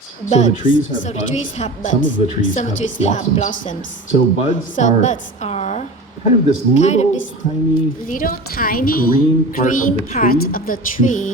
So the buds. trees have So the buds. trees have buds. Some of the trees Some have trees blossoms. have blossoms. So buds So are buds are kind of this kind of little this tiny little tiny green part of the tree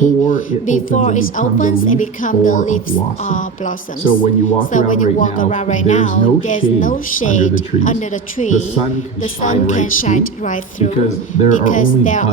before it opens and become the leaves or blossoms. So when you walk around right now, there's no shade under the tree. The sun can shine right through because there are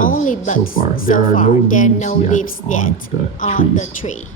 only buds so far. There are no leaves yet on the tree.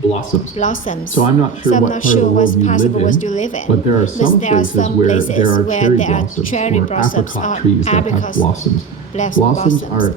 Blossoms. So I'm not sure what part of the world you live in, but there are some places where there are cherry blossoms or trees that have blossoms. Blossoms are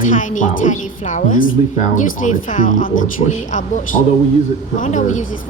tiny flowers, usually found on a tree or bush. Although we use it for other ways as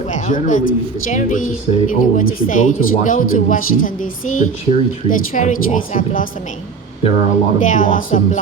well. Generally, if you were to say, you should go to Washington, D.C., the cherry trees are blossoming. There are a lot of blossoms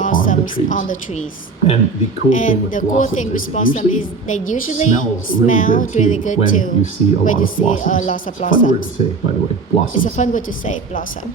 on the trees. And the cool thing with blossom is they usually smell really good too when you see a lot of blossoms. It's a fun word to say, by the way, blossom. It's a fun word to say, blossom.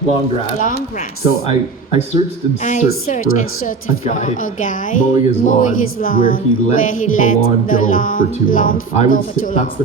Long grass. Long grass. So I searched and searched for a guy mowing his lawn where he let the lawn go for too long. I would say that's the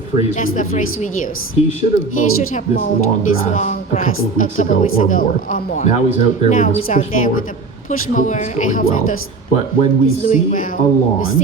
phrase we use. He should have mowed this long grass a couple of weeks ago or more. Now he's out there with a push mower. I hope but when we see a lawn,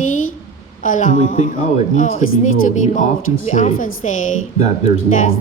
and we think, it needs to be mowed. We often say that there's long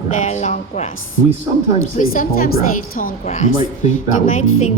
grass. We sometimes say tall grass. You might think that would be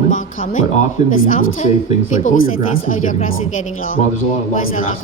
more common. But often we will say things like, your grass is getting long. Well, there's a lot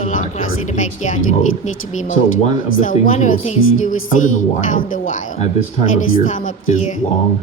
of long grass in the backyard. It needs to be mowed. So one of the things you will see out in the wild at this time of year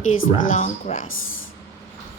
is long grass.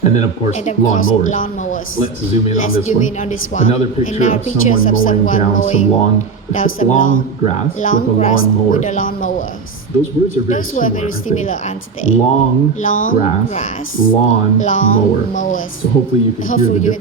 And then, of course, lawnmowers. Let's zoom in on this one. Another picture of someone mowing down some long grass with a lawnmower. Those words are very similar, aren't they? Long grass, lawnmower. So hopefully you can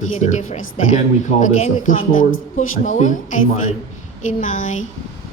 hear the difference there. Again, we call this a push mower. I think in my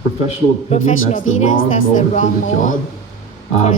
professional opinion, that's the wrong mower.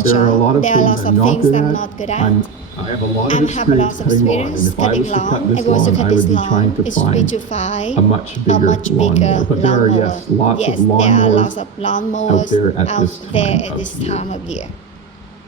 There are a lot of things I'm not good at. I have a lot of experience cutting lawn. If I was to cut this lawn, it should be to find a much bigger lawnmower. But there are, lots of lawnmowers out there at this time of year.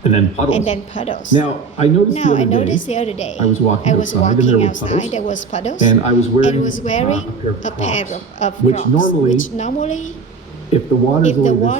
And then puddles. Now, I noticed the other day, I was walking outside, there was puddles. And I was wearing a pair of Crocs, which normally if the water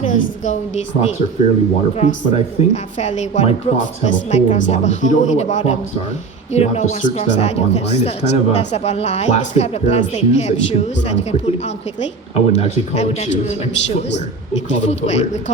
is going this deep, Crocs are fairly waterproof, but I think my Crocs have a hole in the bottom. If you don't know what Crocs are, you don't know what Crocs are, you can search that's up online. It's kind of a plastic pair of shoes that you can put on quickly. I wouldn't actually call them shoes. It's footwear. We call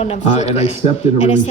them footwear. And I stepped in a really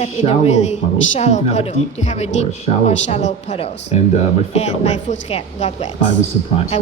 shallow puddle. You have a deep or shallow puddles. And my foot got wet. I was surprised. I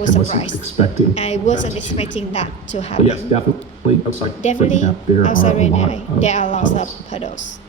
wasn't expecting that to happen. Yes, definitely outside right now, there are lots of puddles.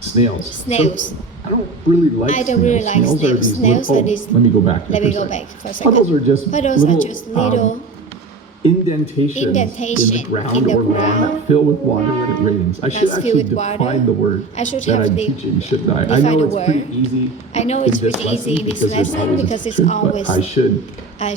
Snails. So, I don't really like snails. Snails are these. Let me go back for a second. Puddles are just little indentations in the ground or land that fill with water when it rains. I should actually define the word that I'm teaching, shouldn't I? I know it's pretty easy. I know it's pretty easy in this lesson because it's always. I should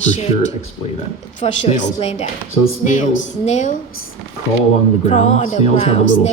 for sure explain that. So snails crawl along the ground. Snails have a little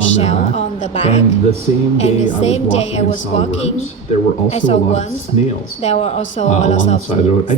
shell on the back. And the same day I was walking, there were also a lot of snails. There were also a lot of side of the road. I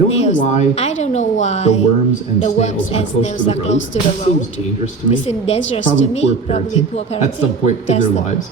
don't know why the worms and snails are close to the road. It seems dangerous to me. It seems dangerous to me. Probably poor parenting. At some point in their lives.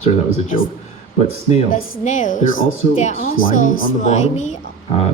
Sorry, that was a joke. But snails, they're also slimy on the bottom.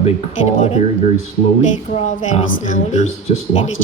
They crawl very, very slowly. And there's just lots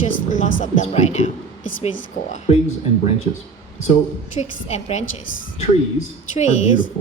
of them right now. It's really cool. Twigs and branches. So twigs and branches. Trees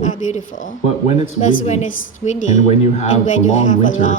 are beautiful. But when it's windy, and when you have a long winter,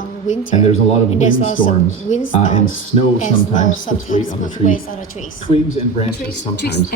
and there's a lot of windstorms, and snow sometimes puts weight on the trees. Twigs and branches sometimes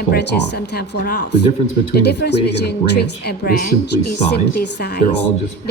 fall off. The difference between twigs and branch is simply size. They're all just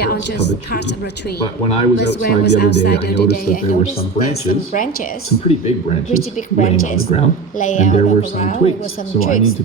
parts of the tree. But when I was outside the other day, I noticed that there were some branches, some pretty big branches, laying on the ground, and there were some twigs. So I need to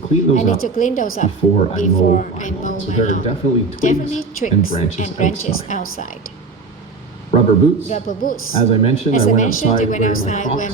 clean those up before I mow my lawn. So there are definitely twigs and branches outside. Rubber boots. Rubber boots. As I mentioned, I went outside wearing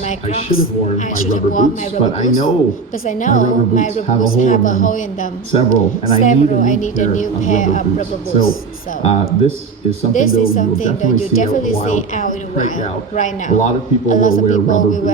my Crocs. I should have worn my rubber boots, but I know my rubber boots have a hole in them. Several, and I need a new pair of rubber boots. So this is something that you definitely see out in the wild right now. A lot of people will wear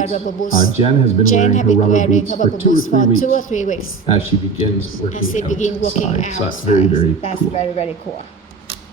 rubber boots. Jen has been wearing her rubber boots for 2 or 3 weeks as she begins working outside. So that's very, very cool. That's very, very cool.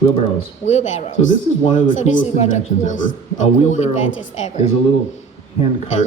Wheelbarrows. So this is one of the coolest inventions ever. A wheelbarrow is a little hand cart,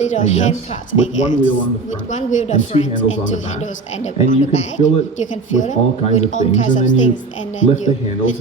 with one wheel on the front, and 2 handles on the back. And you can fill it with all kinds of things, and then you lift the handles,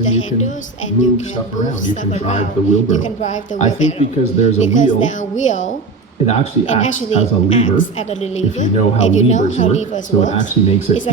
and you can move stuff around. You can drive the wheelbarrow. I think because there's a wheel, it actually acts as a lever, if you know how levers work. So it actually makes it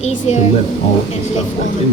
easier to lift all of the stuff in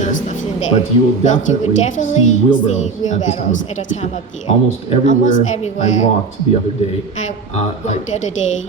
there. But you will definitely see wheelbarrows at the time of year. Almost everywhere I walked the other day.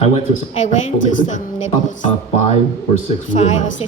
I went to some neighborhoods, 5 or 6 wheelbarrows.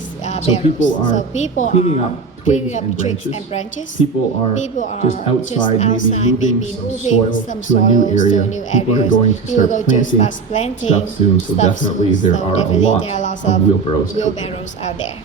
So people are cleaning up twigs and branches. People are just outside, maybe moving some soil to a new area. People are going to start planting stuff soon, so definitely there are a lot of wheelbarrows out there.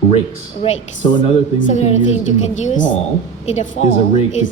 Rakes. So another thing you can use in the fall is a rake to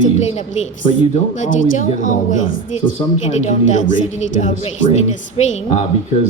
clean up leaves. But you don't always get it all done. So sometimes you need a rake in the spring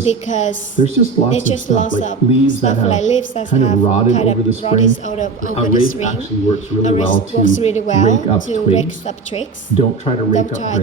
because there's just lots of leaves that have kind of rotted over the spring. A rake actually works really well to rake up twigs. Don't try to rake up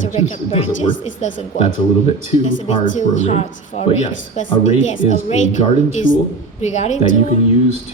branches. It doesn't work. That's a little bit too hard for a rake. But yes, a rake is a garden tool that you can use to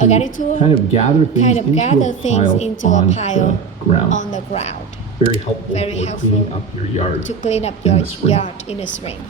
kind of gather things into a pile on the ground. Very helpful for cleaning up your yard in the spring.